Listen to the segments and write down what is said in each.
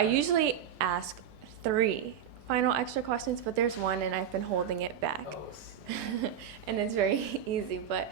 I usually ask 3 final extra questions, but there's one and I've been holding it back. And it's very easy, but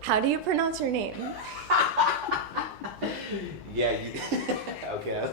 how do you pronounce your name? Yeah, you, okay.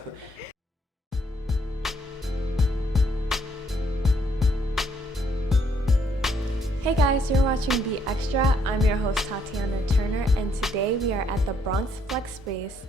Hey guys, you're watching BXTRA. I'm your host Tatiana Turner, and today we are at the Bronx Flex Space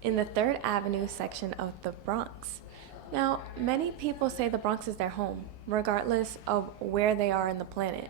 in the 3rd Avenue section of the Bronx. Now, many people say the Bronx is their home, regardless of where they are in the planet.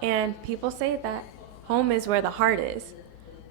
And people say that home is where the heart is.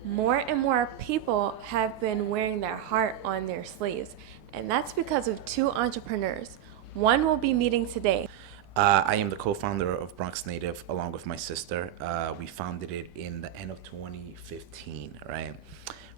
More and more people have been wearing their heart on their sleeves, and that's because of 2 entrepreneurs. One will be meeting today. I am the co-founder of Bronx Native along with my sister. We founded it in the end of 2015, right?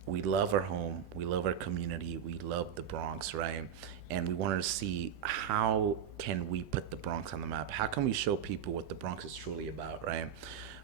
We love our home, we love our community, we love the Bronx, right? And we wanted to see how can we put the Bronx on the map? How can we show people what the Bronx is truly about, right?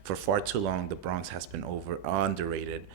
For far too long, the Bronx has been underrated.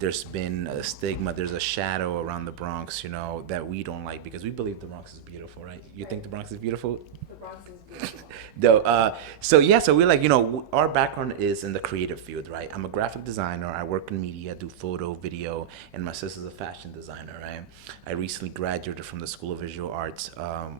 There's been a stigma, there's a shadow around the Bronx, that we don't like because we believe the Bronx is beautiful, right? You think the Bronx is beautiful? The Bronx is beautiful. No, so we're like, our background is in the creative field, right? I'm a graphic designer. I work in media, do photo, video, and my sister's a fashion designer, right? I recently graduated from the School of Visual Arts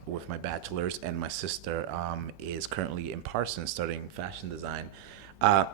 with my bachelor's, and my sister is currently in Parsons studying fashion design.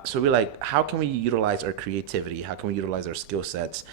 So we're like, how can we utilize our creativity? How can we utilize our skill sets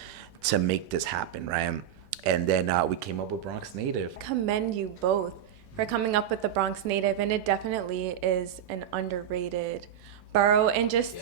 to make this happen, right? And then we came up with Bronx Native. Commend you both for coming up with the Bronx Native, and it definitely is an underrated borough. And just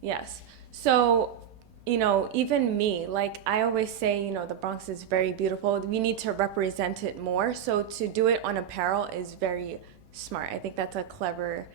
yes. So, even me, like I always say, the Bronx is very beautiful. We need to represent it more. So to do it on apparel is very smart. I think it's a clever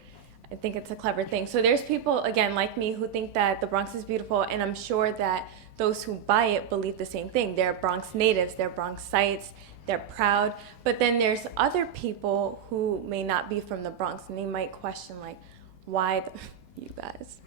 thing. So there's people, again, like me, who think that the Bronx is beautiful, and I'm sure that those who buy it believe the same thing. They're Bronx natives, they're Bronxites, they're proud. But then there's other people who may not be from the Bronx, and they might question, like, you guys,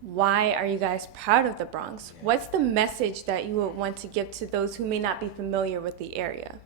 why are you guys proud of the Bronx? What's the message that you would want to give to those who may not be familiar with the area?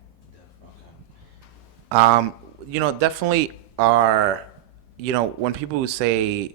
Definitely when people say,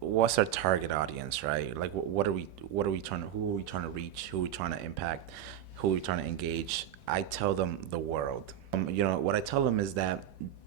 what's our target audience, right? Like, what are we who are we trying to reach? Who are we trying to impact? Who are we trying to engage? I tell them the world. What I tell them is that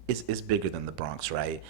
it's bigger than the Bronx, right?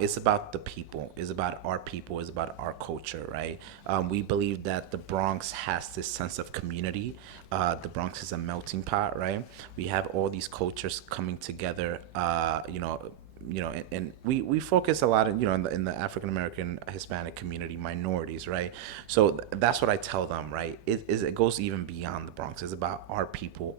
It's about the people. It's about our people. It's about our culture, right? We believe that the Bronx has this sense of community. The Bronx is a melting pot, right? We have all these cultures coming together. And we focus a lot in the African American, Hispanic community, minorities, right? So that's what I tell them, right? It goes even beyond the Bronx. It's about our people,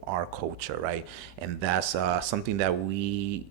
our culture, right? And that's something that we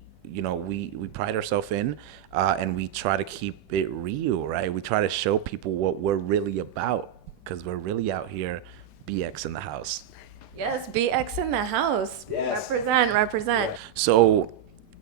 pride ourselves in, and we try to keep it real, right? We try to show people what we're really about, because we're really out here. BX in the house. Yes, BX in the house. Yes. Represent. Yeah. So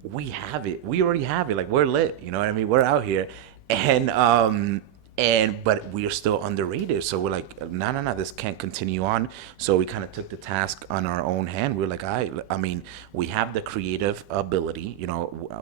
we have it. We already have it. Like, we're lit. You know what I mean? We're out here, and but we are still underrated. So we're like, no, this can't continue on. So we kind of took the task on our own hand. We're like, I mean, we have the creative ability.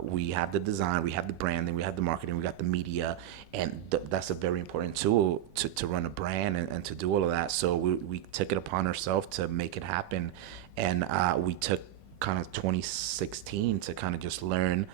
We have the design, we have the branding, we have the marketing, we got the media, and that's a very important tool to run a brand and to do all of that. So we took it upon ourselves to make it happen, and we took kind of 2016 to kind of just learn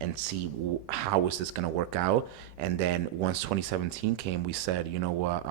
and see how is this going to work out. And then once 2017 came, we said, you know what,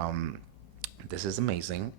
this is amazing.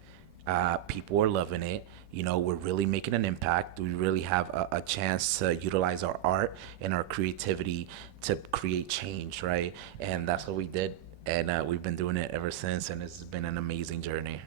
People are loving it. We're really making an impact. We really have a chance to utilize our art and our creativity to create change, right? And that's what we did. And we've been doing it ever since, and it's been an amazing journey.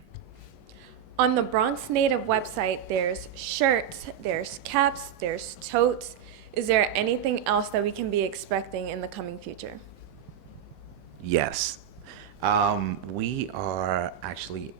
On the Bronx Native website, there's shirts, there's caps, there's totes. Is there anything else that we can be expecting in the coming future? Yes. We are actually,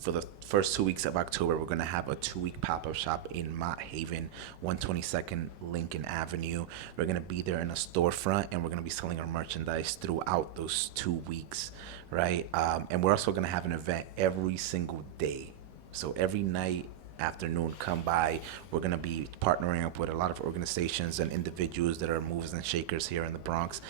for the first 2 weeks of October, we're going to have a 2-week pop-up shop in Mott Haven, 122nd Lincoln Avenue. We're going to be there in a storefront, and we're going to be selling our merchandise throughout those 2 weeks, right? And we're also going to have an event every single day. So every night afternoon, come by. We're going to be partnering up with a lot of organizations and individuals that are movers and shakers here in the Bronx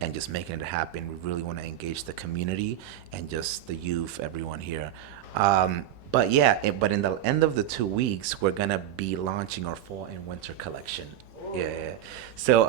and just making it happen. We really want to engage the community and just the youth, everyone here. But yeah, but in the end of the 2 weeks, we're going to be launching our fall and winter collection. Yeah, yeah. So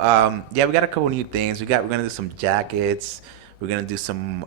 yeah, we got a couple new things. We're gonna do some jackets. We're gonna do some.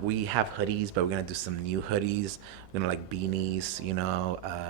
We have hoodies, but we're gonna do some new hoodies. We're gonna like beanies.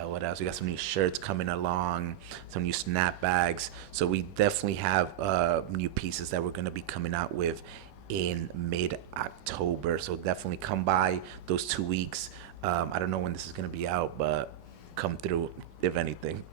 What else? We got some new shirts coming along. Some new snapbacks. So we definitely have new pieces that we're gonna be coming out with in mid-October. So definitely come by those 2 weeks. I don't know when this is gonna be out, but come through if anything.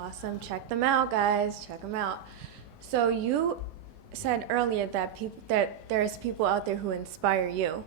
Awesome. Check them out, guys. Check them out. So you said earlier that there's people out there who inspire you.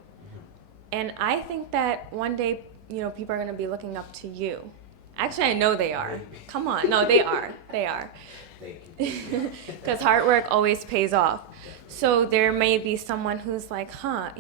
And I think that one day, people are going to be looking up to you. Actually, I know they are. Come on. No, they are. They are. Thank you. Because hard work always pays off. So there may be someone who's like, I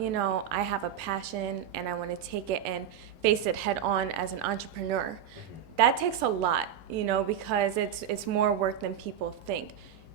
have a passion and I want to take it and face it head on as an entrepreneur. That takes a lot, because it's more work than people think.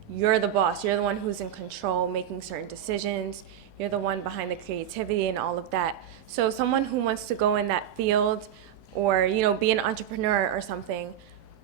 You're the boss. You're the one who's in control, making certain decisions. You're the one behind the creativity and all of that. So someone who wants to go in that field or, be an entrepreneur or something,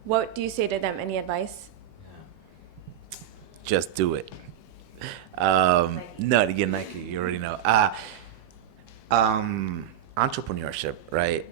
what do you say to them? Any advice? Just do it. No, you're Nike. You already know. Entrepreneurship, right,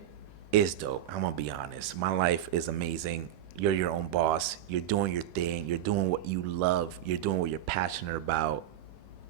is dope. I'm gonna be honest. My life is amazing. You're your own boss. You're doing your thing. You're doing what you love. You're doing what you're passionate about.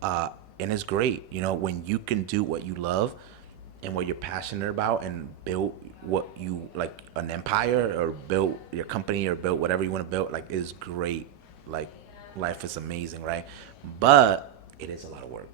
And it's great, when you can do what you love and what you're passionate about and build what you like, an empire, or build your company, or build whatever you want to build. Like, it's great. Like, life is amazing, right? But it is a lot of work,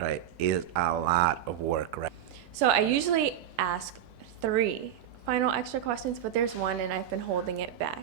right? It is a lot of work, right? So I usually ask 3 final extra questions, but there's one and I've been holding it back.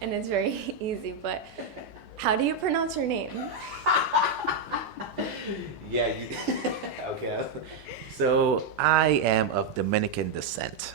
And it's very easy, but how do you pronounce your name? Yeah, okay. So I am of Dominican descent.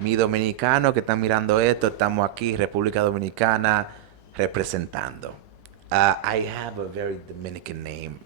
Mi dominicano que están mirando esto, estamos aquí, República Dominicana, representando. I have a very Dominican name,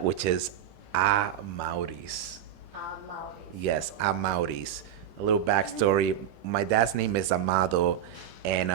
which is Amaurys. Yes, Amaurys. A little backstory. My dad's name is Amado, and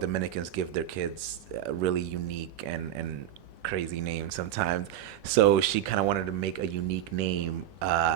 Dominicans give their kids really unique and crazy names sometimes. So she kind of wanted to make a unique name.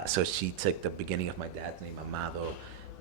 So she took the beginning of my dad's name, Amado,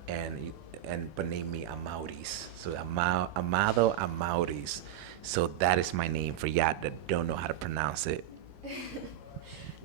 but named me Amaurys. So Amado Amaurys. So that is my name for y'all that don't know how to pronounce it.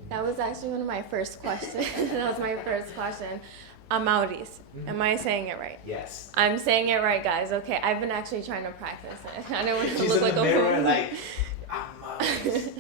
That was actually one of my first questions. That was my first question. Amaurys. Am I saying it right? Yes. I'm saying it right, guys. Okay, I've been actually trying to practice it. I don't want to She's look in like the a mirror, fool. like, Amaurys.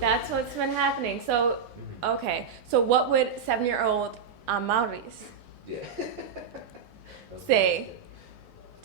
That's what's been happening. So, okay. So what would 7-year-old Amaurys Yeah. say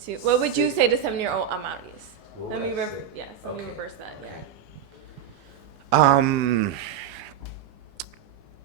to? What would you say to 7-year-old Amaurys? What Let me would I say? let me Okay. reverse that. Yeah.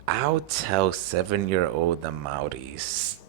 I'll tell 7-year-old Amaurys.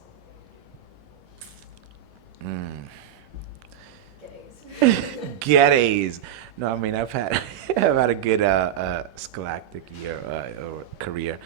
Get A's. No, I mean I've had a good scholastic year or career.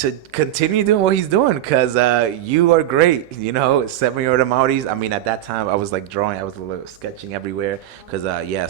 To continue doing what he's doing, because you are great. 7-year-old Amaurys. I mean, at that time I was like drawing. I was a little sketching everywhere because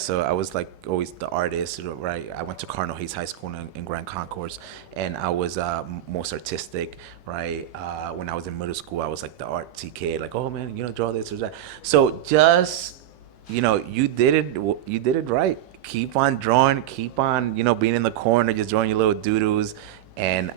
so I was like always the artist, right? I went to Cardinal Hayes High School in Grand Concourse, and I was most artistic, right? When I was in middle school, I was like the artsy kid, like, oh man, draw this or that. So just you did it right. Keep on drawing. Keep on being in the corner, just drawing your little doodles. And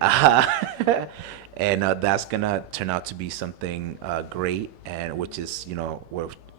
and that's gonna turn out to be something great, and which is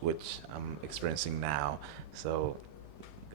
which I'm experiencing now. So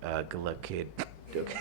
good luck, kid. Okay.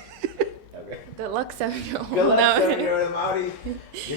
Good luck, 7-year-old. Good luck, No. 7-year-old Amaurys.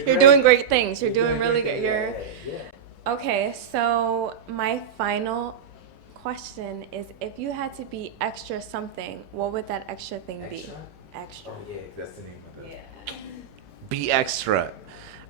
You're doing great things. You're doing really great good. things. Yeah. Okay. So my final question is: if you had to be extra something, what would that extra thing be? Extra? Extra. Oh yeah, that's the name of it. Yeah. BXTRA.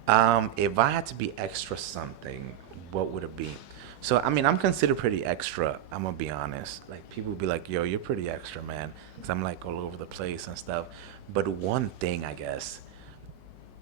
If I had to be extra something, what would it be? So, I mean, I'm considered pretty extra. I'm gonna be honest. Like, people would be like, "Yo, you're pretty extra, man," because I'm like all over the place and stuff. But one thing, I guess,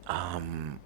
um,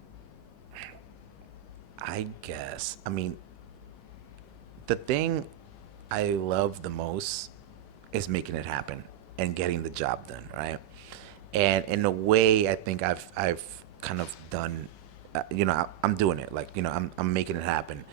I mean, the thing I love the most is making it happen and getting the job done, right? And in a way, I think I've kind of done, I'm doing it. Like, I'm making it happen,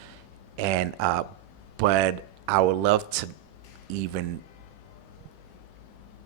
and but I would love to even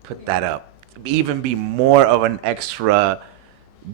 put that up, even be more of an extra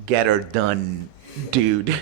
getter done dude.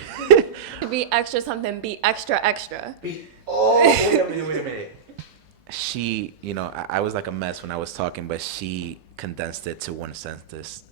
To be extra something, be extra extra. Wait a minute. She, I was like a mess when I was talking, but she condensed it to one sentence.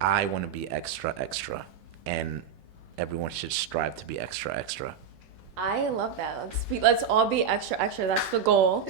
I want to be extra, extra, and everyone should strive to be extra, extra. I love that. Let's all be extra extra. That's the goal.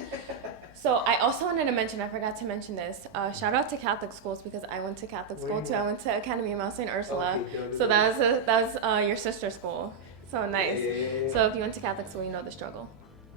So I also wanted to mention, I forgot to mention this. Shout out to Catholic schools because I went to Catholic school too. I went to Academy of Mount St. Ursula. So that was your sister's school. So nice. Yeah. So if you went to Catholic school, you know the struggle.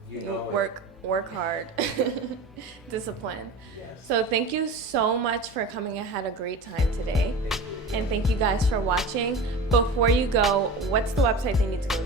You work hard, discipline. Yes. So thank you so much for coming. I had a great time today, and thank you guys for watching. Before you go, what's the website they need to go to?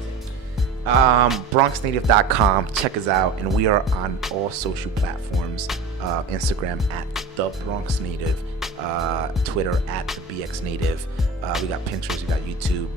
BronxNative.com. Check us out, and we are on all social platforms. Instagram at the Bronx Native, Twitter at the BX Native. We got Pinterest, we got YouTube,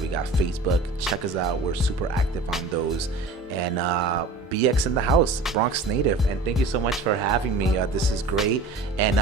we got Facebook. Check us out. We're super active on those. And BX in the house, Bronx Native. And thank you so much for having me. This is great. And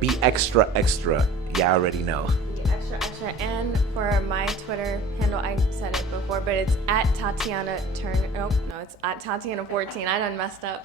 be extra, extra. Yeah, I already know. Extra, extra. And for my Twitter handle, I said it before, but it's at Tatiana Turner. No, it's at Tatiana14. I done messed up.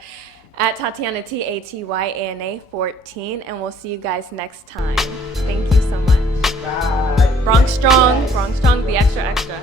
At Tatiana, Tatyana 14. And we'll see you guys next time. Thank you so much. Bye. Bronx strong. Yes. Bronx strong. Be extra, extra.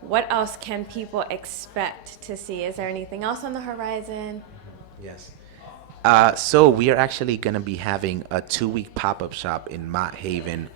What else can people expect to see? Is there anything else on the horizon? Yes. So we are actually going to be having a 2-week pop-up shop in Mott Haven,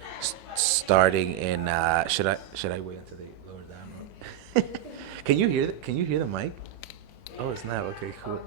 starting in. Should I wait until they lower down? Can you hear the mic? Oh, it's not. Okay, cool.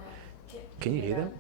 Can you hear them?